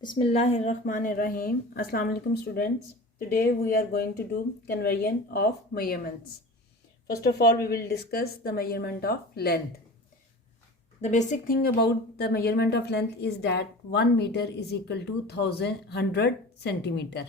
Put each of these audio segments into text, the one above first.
Bismillahirrahmanirrahim. Assalamu alaikum students. Today we are going to do conversion of measurements. First of all, we will discuss the measurement of length. The basic thing about the measurement of length is that 1 meter is equal to 100 centimeter.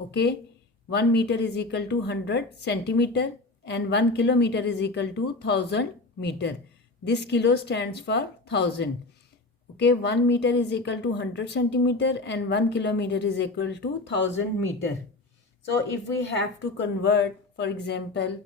Okay, 1 meter is equal to 100 centimeter and 1 kilometer is equal to 1000 meter. This kilo stands for 1000. Okay, 1 meter is equal to 100 centimeter and 1 kilometer is equal to 1000 meter. So if we have to convert, for example,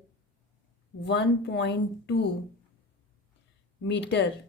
1.2 meter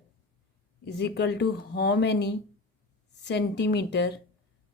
is equal to how many centimeter?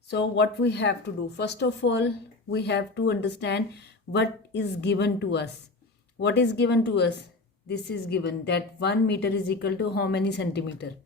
So what we have to do? First of all, we have to understand what is given to us. What is given to us? This is given that 1 meter is equal to how many centimeter?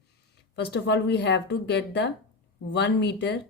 First of all, we have to get the 1 meter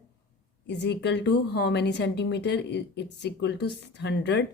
is equal to how many centimeter? It's equal to 100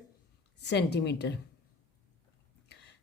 centimeter.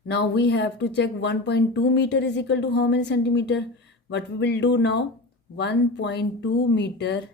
Now we have to check 1.2 meter is equal to how many centimeter? What we will do now? 1.2 meter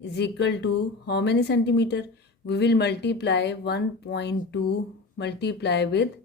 is equal to how many centimeter? We will multiply 1.2 multiply with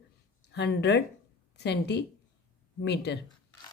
100 centimeter.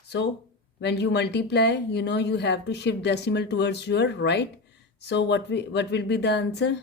So when you multiply, you have to shift decimal towards your right. So what will be the answer?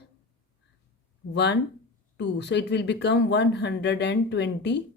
1 2. So it will become 120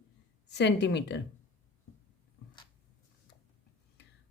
centimeter.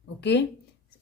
Okay,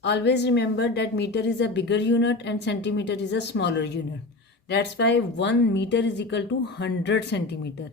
always remember that meter is a bigger unit and centimeter is a smaller unit. That's why 1 meter is equal to 100 centimeter.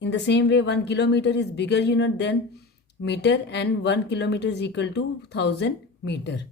In the same way, 1 kilometer is bigger unit than meter and 1 kilometer is equal to 1000 meter.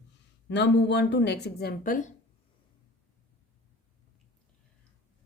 Now move on to next example.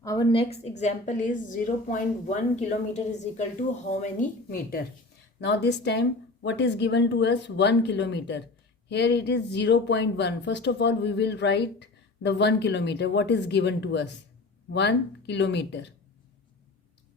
Our next example is 0.1 kilometer is equal to how many meter? Now this time what is given to us? 1 kilometer. Here it is 0.1. First of all, we will write the 1 kilometer. What is given to us? 1 kilometer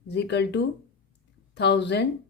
is equal to 1000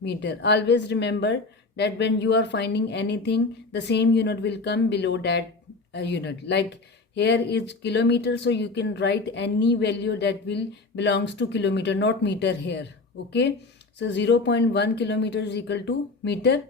meter. Always remember that when you are finding anything, the same unit will come below that unit. Like here is kilometer, so you can write any value that will belongs to kilometer, not meter here. Okay, so 0.1 kilometer is equal to meter.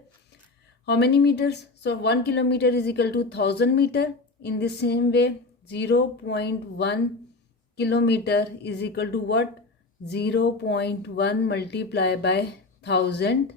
How many meters? So 1 kilometer is equal to 1000 meter. In the same way, 0.1 kilometer is equal to what? 0.1 multiplied by 1000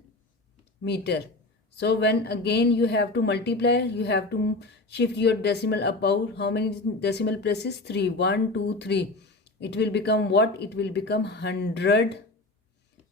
meter. So when again you have to multiply, you have to shift your decimal above. How many decimal places? 3. 1 2 3. It will become what? It will become 100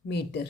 meter.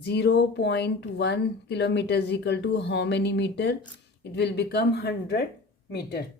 0.1 kilometer is equal to how many meter? It will become 100 meter.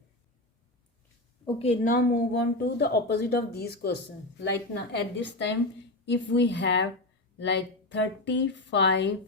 Okay, now move on to the opposite of these questions. Like now at this time, if we have like 35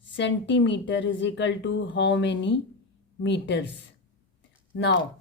centimeter is equal to how many meters? Now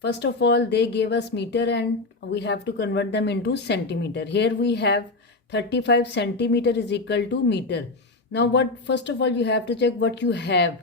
first of all, they gave us meter and we have to convert them into centimeter. Here we have 35 centimeter is equal to meter. Now what? First of all, you have to check what you have.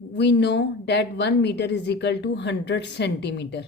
We know that 1 meter is equal to 100 centimeter.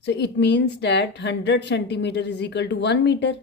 So it means that 100 centimeter is equal to 1 meter.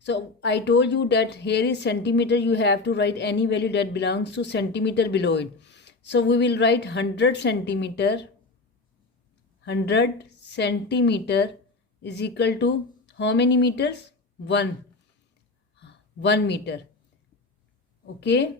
So I told you that here is centimeter. You have to write any value that belongs to centimeter below it. So we will write 100 centimeter. 100 centimeter is equal to how many meters? 1 meter. Okay.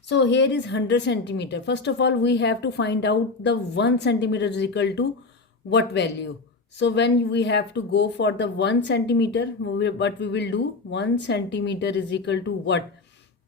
So here is 100 centimeter. First of all, we have to find out the 1 centimeter is equal to what value. So when we have to go for the 1 centimeter, what we will do? 1 centimeter is equal to what?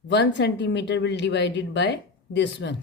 1 centimeter will divided by this one,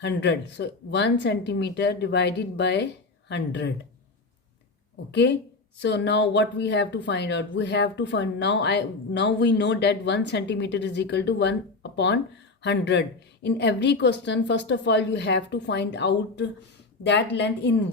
100. So 1 centimeter divided by 100. Okay. So now what we have to find out? We have to find now we know that 1 centimeter is equal to 1 upon 100. In every question, first of all, you have to find out that length in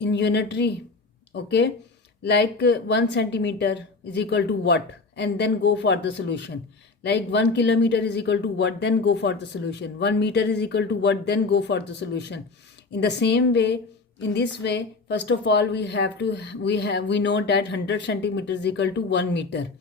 in unitary. Okay, like 1 centimeter is equal to what, and then go for the solution. Like 1 kilometer is equal to what, then go for the solution. 1 meter is equal to what, then go for the solution. In the same way, in this way, first of all, we know that 100 centimeter is equal to 1 meter.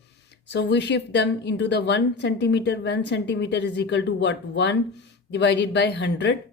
So we shift them into the 1 centimeter. 1 centimeter is equal to what? 1 divided by 100.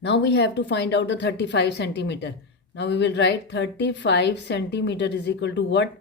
Now we have to find out the 35 centimeter. Now we will write 35 centimeter is equal to what?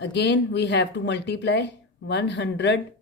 Again we have to multiply 100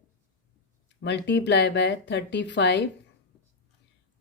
multiply by 35.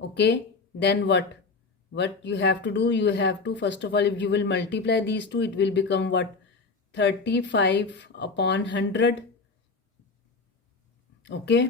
Okay, then what you have to do, you have to, first of all, if you will multiply these two, it will become what? 35 upon 100. Okay,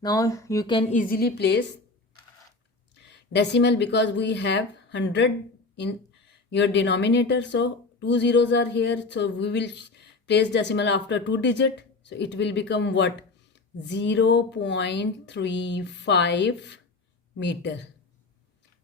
now you can easily place decimal because we have 100 in your denominator, so 2 zeros are here, so we will place decimal after 2 digit, so it will become what? 0.35 meter.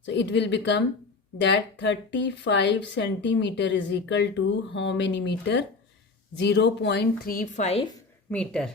So it will become that 35 centimeter is equal to how many meter? 0.35 meter.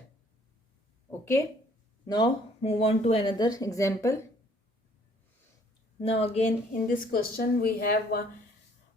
Okay, now move on to another example. Now again in this question we have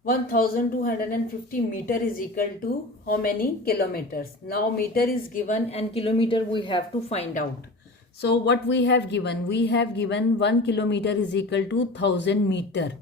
1250 meter is equal to how many kilometers? Now meter is given and kilometer we have to find out. So what we have given? We have given 1 kilometer is equal to 1000 meter.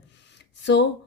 So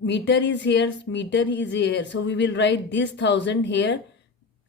meter is here, meter is here. So we will write this 1000 here.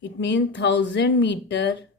It means 1000 meter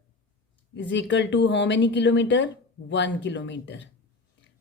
is equal to how many kilometer? 1 kilometer.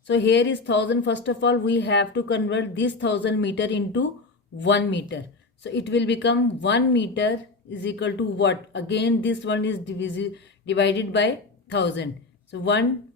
So here is 1000. First of all, we have to convert this 1000 meter into 1 meter. So it will become 1 meter is equal to what? Again this one is divided by 1000. So 1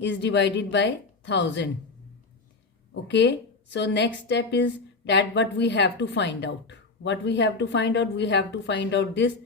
is divided by 1000. Okay. So next step is that what we have to find out. What we have to find out? We have to find out this,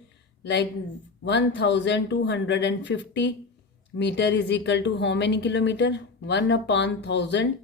like 1250 meter is equal to how many kilometer? 1 upon 1000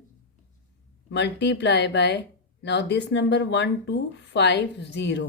multiply by, now this number 1250.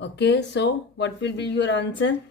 Okay, so what will be your answer?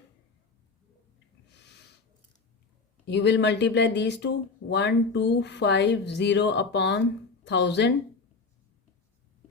You will multiply these two, 1250 upon 1000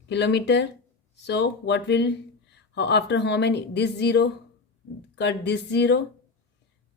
kilometer. So what will, after how many? This 0, cut this 0.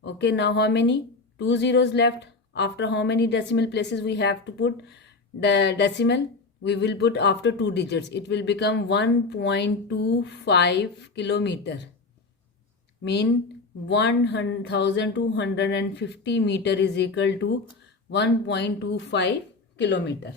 Okay, now how many? 2 zeros left. After how many decimal places we have to put the decimal? We will put after 2 digits. It will become 1.25 kilometer. Mean 1250 meter is equal to 1.25 kilometer.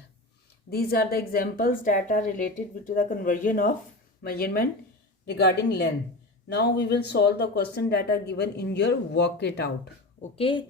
These are the examples that are related to the conversion of measurement regarding length. Now we will solve the question that are given in your work it out. Okay.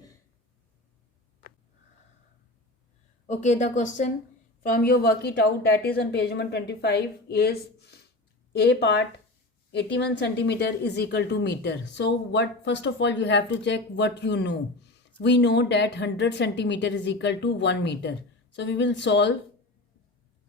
Okay, the question from your work it out, that is on page number 25, is A part 81 centimeter is equal to meter. So what, first of all, you have to check what you know. We know that 100 centimeter is equal to 1 meter. So we will solve.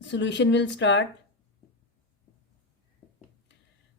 Solution will start.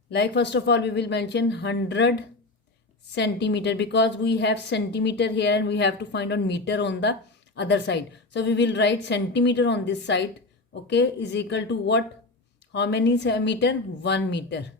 Like first of all, we will mention 100 centimeter because we have centimeter here and we have to find out meter on the other side. So we will write centimeter on this side. Okay, is equal to what? How many meter? 1 meter.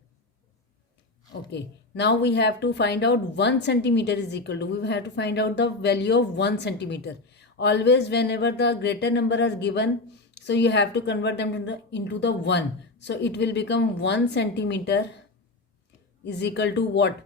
Okay, now we have to find out 1 centimeter is equal to, we have to find out the value of 1 centimeter. Always whenever the greater number are given, so you have to convert them into the 1. So it will become 1 centimeter is equal to what?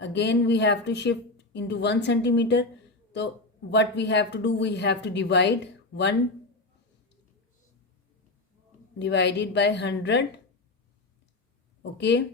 Again we have to shift into 1 centimeter. So what we have to do? We have to divide 1 divided by 100. Okay,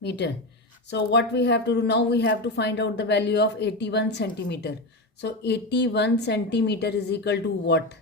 meter. So what we have to do now? We have to find out the value of 81 centimeter. So 81 centimeter is equal to what?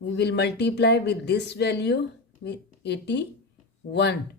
We will multiply with this value with 81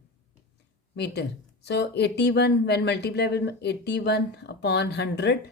meter. So 81, when multiply with 81 upon 100,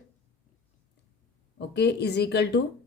okay, is equal to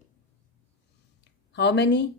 how many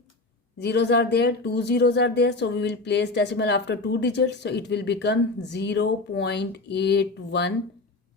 zeros are there? 2 zeros are there. So we will place decimal after 2 digits. So it will become 0.81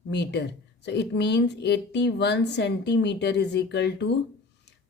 meter. So it means 81 centimeter is equal to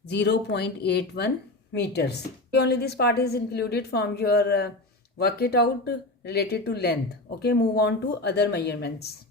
0.81 meters. Only this part is included from your work it out related to length. Okay, move on to other measurements.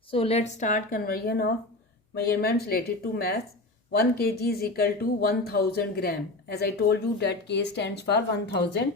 So let's start conversion of measurements related to mass. 1 kg is equal to 1000 gram. As I told you that K stands for 1000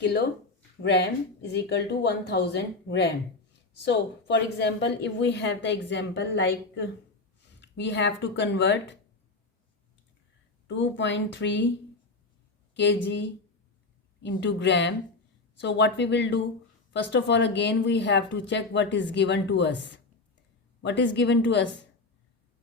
kilogram is equal to 1000 gram. So for example, if we have the example like we have to convert 2.3 kg into gram. So what we will do, first of all again we have to check what is given to us. What is given to us?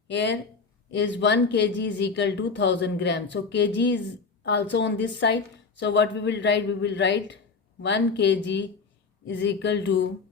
Here is 1 kg is equal to 1000 grams. So kg is also on this side. So what we will write? We will write 1 kg is equal to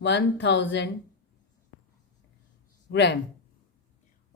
1000 gram.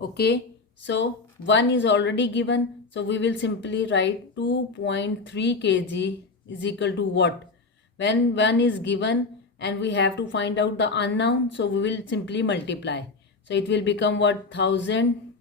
Okay, so 1 is already given. So we will simply write 2.3 kg is equal to what? When 1 is given and we have to find out the unknown, so we will simply multiply. So it will become what? 1000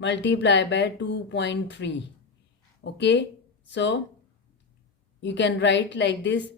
multiplied by 2.3. Okay, so you can write like this.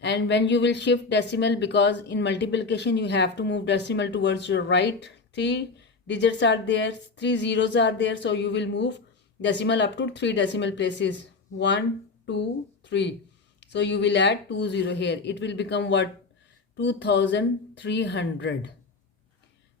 And when you will shift decimal, because in multiplication you have to move decimal towards your right, 3 digits are there, 3 zeros are there, so you will move decimal up to 3 decimal places, 1 2 3. So you will add 20 here. It will become what? 2300.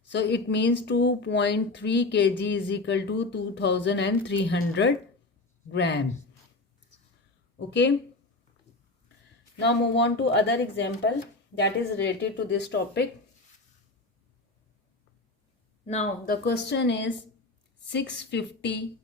So it means 2.3 kg is equal to 2300 gram. Okay. Now move on to other example that is related to this topic. Now the question is 650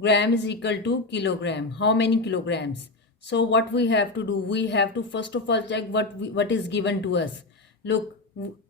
gram is equal to kilogram. How many kilograms? So what we have to do? We have to first of all check what is given to us. Look,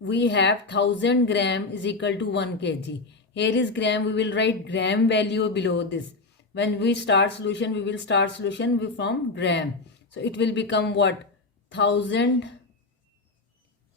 we have 1000 gram is equal to 1 kg. Here is gram. We will write gram value below this. When we start solution, we will start solution from gram. So it will become what? 1000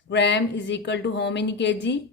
gram is equal to how many kg?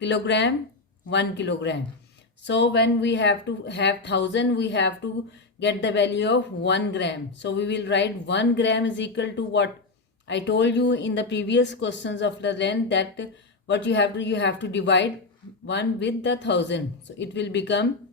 Kilogram, 1 kilogram. So when we have to have 1000, we have to get the value of 1 gram. So we will write 1 gram is equal to what? I told you in the previous questions of the length that what you have to divide 1 with the 1000. So it will become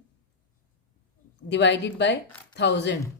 divided by 1000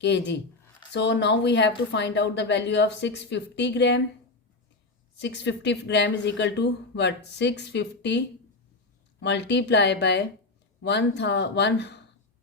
kg. So now we have to find out the value of 650 gram. 650 gram is equal to what? 650 multiplied by 1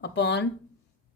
upon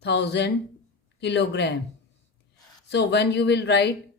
1000 kilogram. So when you will write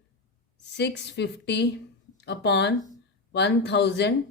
650 upon 1000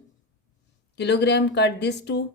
kilogram, cut this 2.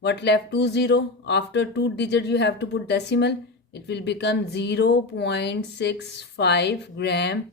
What left? 20. After 2 digits you have to put decimal. It will become 0.65 gram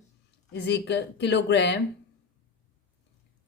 is equal kilogram.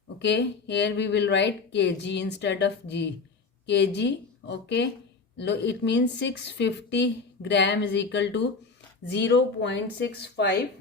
Okay, here we will write kg instead of g. Kg. Okay, it means 650 gram is equal to 0.65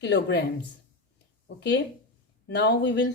kilograms. Okay, now we will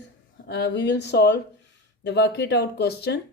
solve the work it out question.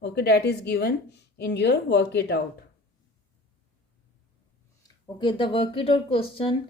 Okay, that is given in your work it out. Okay, the work it out question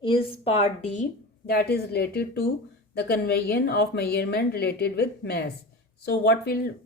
is part D, that is related to the conversion of measurement related with mass. So what we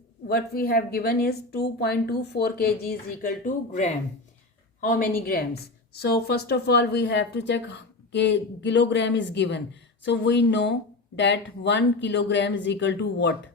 have given is 2.24 kg is equal to gram. How many grams? So first of all we have to check kilogram is given. So we know that 1 kilogram is equal to what?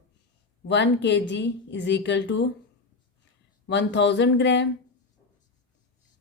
1 kg is equal to 1000 gram.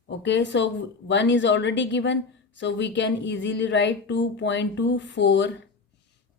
Okay, so 1 is already given. So we can easily write 2.24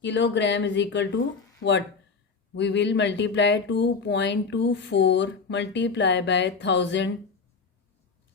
kilogram is equal to what? We will multiply 2.24 multiply by 1000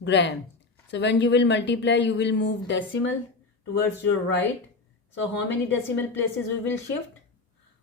gram. So when you will multiply, you will move decimal towards your right. So how many decimal places we will shift?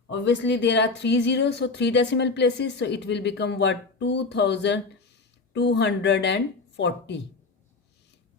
Obviously there are 3 zeros, so 3 decimal places. So it will become what? 2240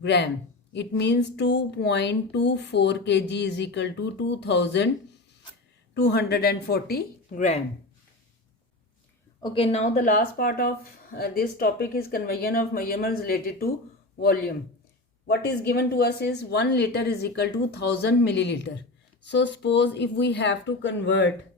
gram. It means 2.24 kg is equal to 2240 gram. Okay, now the last part of this topic is conversion of measurements related to volume. What is given to us is 1 liter is equal to 1000 milliliter. So suppose if we have to convert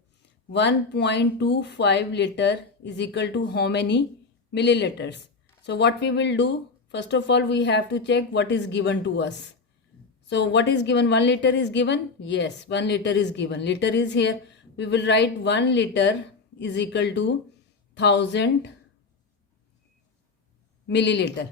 1.25 liter is equal to how many milliliters? So what we will do, first of all we have to check what is given to us. So what is given? 1 liter is given? Yes, 1 liter is given. Liter is here. We will write 1 liter is equal to 1000 milliliter.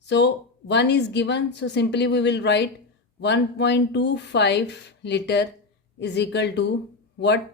So 1 is given. So simply we will write 1.25 liter is equal to what?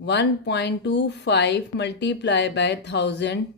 1.25 multiplied by 1000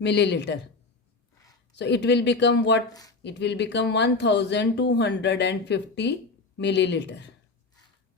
milliliter. So it will become what? It will become 1250 milliliter.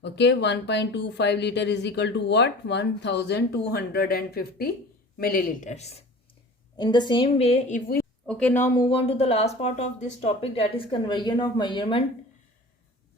Okay, 1.25 liter is equal to what? 1250 milliliters. In the same way, if we... Okay, now move on to the last part of this topic, that is conversion of measurement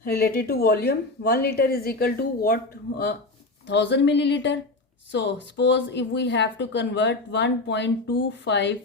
related to volume. 1 liter is equal to what? 1000 milliliter. So suppose if we have to convert 1.25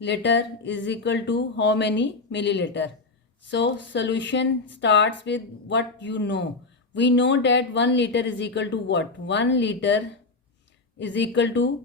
liter is equal to how many milliliter? So solution starts with what you know. We know that 1 liter is equal to what? 1 liter is equal to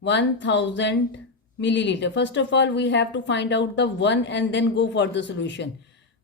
1000 milliliter. First of all, we have to find out the 1 and then go for the solution.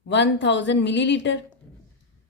1000 milliliter.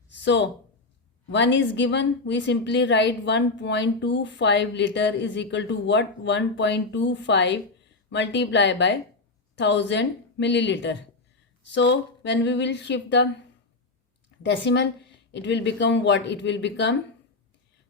So 1 is given. We simply write 1.25 liter is equal to what? 1.25 multiply by 1000 milliliter. So when we will shift the decimal, it will become what? It will become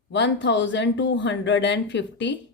1250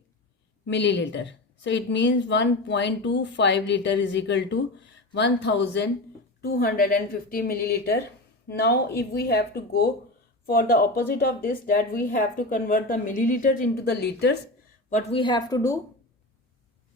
milliliter. So it means 1.25 liter is equal to 1250 milliliter. Now if we have to go for the opposite of this, that we have to convert the milliliters into the liters, what we have to do?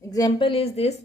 Example is this: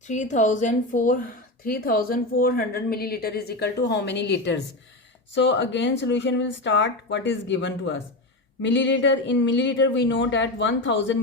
3400 milliliter is equal to how many liters? So again solution will start what is given to us. Milliliter, in milliliter we know that 1000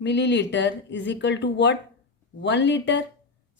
milliliter is equal to what? 1 liter.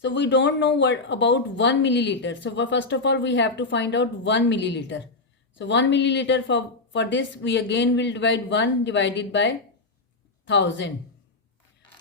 So we don't know what about 1 milliliter. So first of all we have to find out 1 milliliter. So 1 milliliter, for this we again will divide 1 divided by 1000.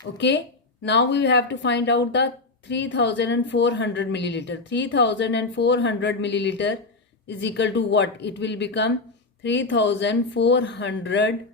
Okay, now we have to find out the 3400 milliliter. 3400 milliliter is equal to what? It will become 3400.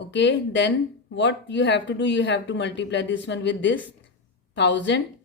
Okay, then what you have to do? You have to multiply this one with this 1000.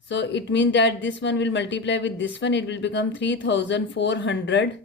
So it means that this one will multiply with this one. It will become 3400.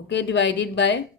Okay, divided by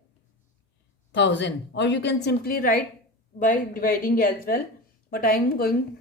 1000. Or you can simply write by dividing as well. But I am going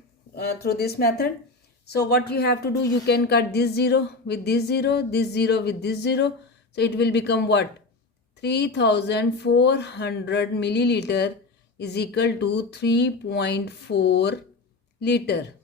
through this method. So what you have to do? You can cut this 0 with this 0, this 0 with this 0. So it will become what? 3400 milliliter is equal to 3.4 liter.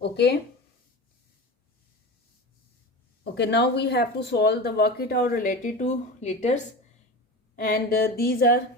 Okay. Okay, now we have to solve the work it out related to liters, and these are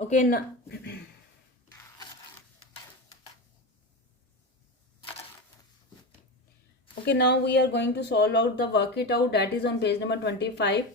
okay now. Okay, now we are going to solve out the work it out, that is on page number 25,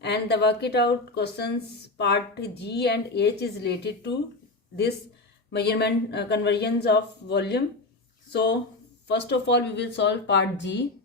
and the work it out questions part G and H is related to this measurement conversions of volume. So first of all we will solve part G.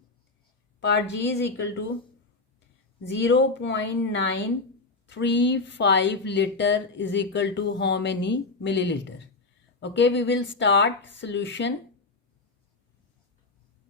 Part G is equal to 0.935 liter is equal to how many milliliter? Okay, we will start solution.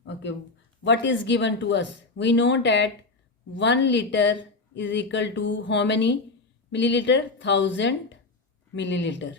Okay, what is given to us? We know that 1 liter is equal to how many milliliter? 1000 milliliter.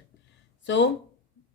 So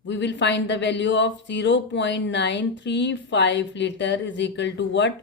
we will find the value of 0.935 liter is equal to what?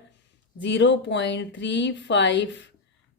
0.35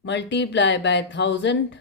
multiplied by 1000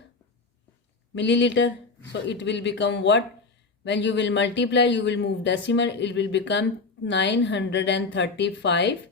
milliliter. So it will become what? When you will multiply, you will move decimal, it will become 935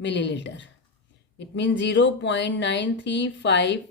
milliliter. It means 0.935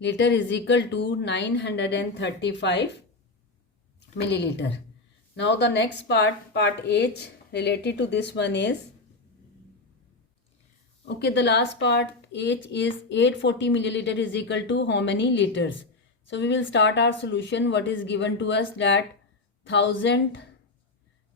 liter is equal to 935 milliliter. Now the next part H, related to this one is, okay, the last part H is 840 milliliter is equal to how many liters? So we will start our solution. What is given to us, that 1000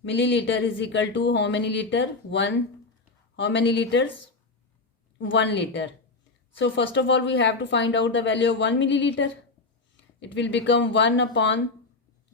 milliliter is equal to how many liter? 1. How many liters? 1 liter. So first of all we have to find out the value of 1 milliliter. It will become 1 upon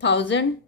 1000.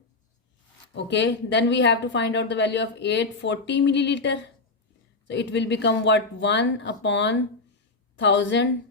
Okay, then we have to find out the value of 840 milliliter. So it will become what? 1 upon 1000.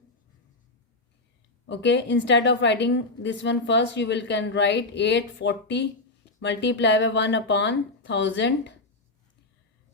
Okay, instead of writing this one first, you can write 840 multiply by 1 upon 1000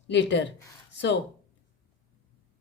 liter. So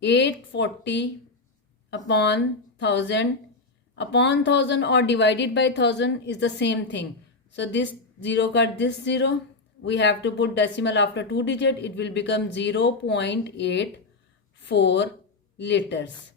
840 upon 1000 or divided by 1000 is the same thing. So this 0 cut this 0. We have to put decimal after 2 digit. It will become 0.84 liters.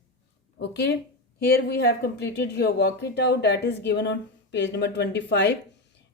Okay. Here we have completed your work it out, that is given on page number 25,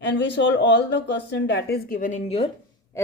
and we solve all the question that is given in your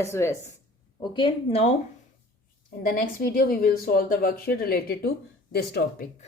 SOS. Okay. Now in the next video we will solve the worksheet related to this topic.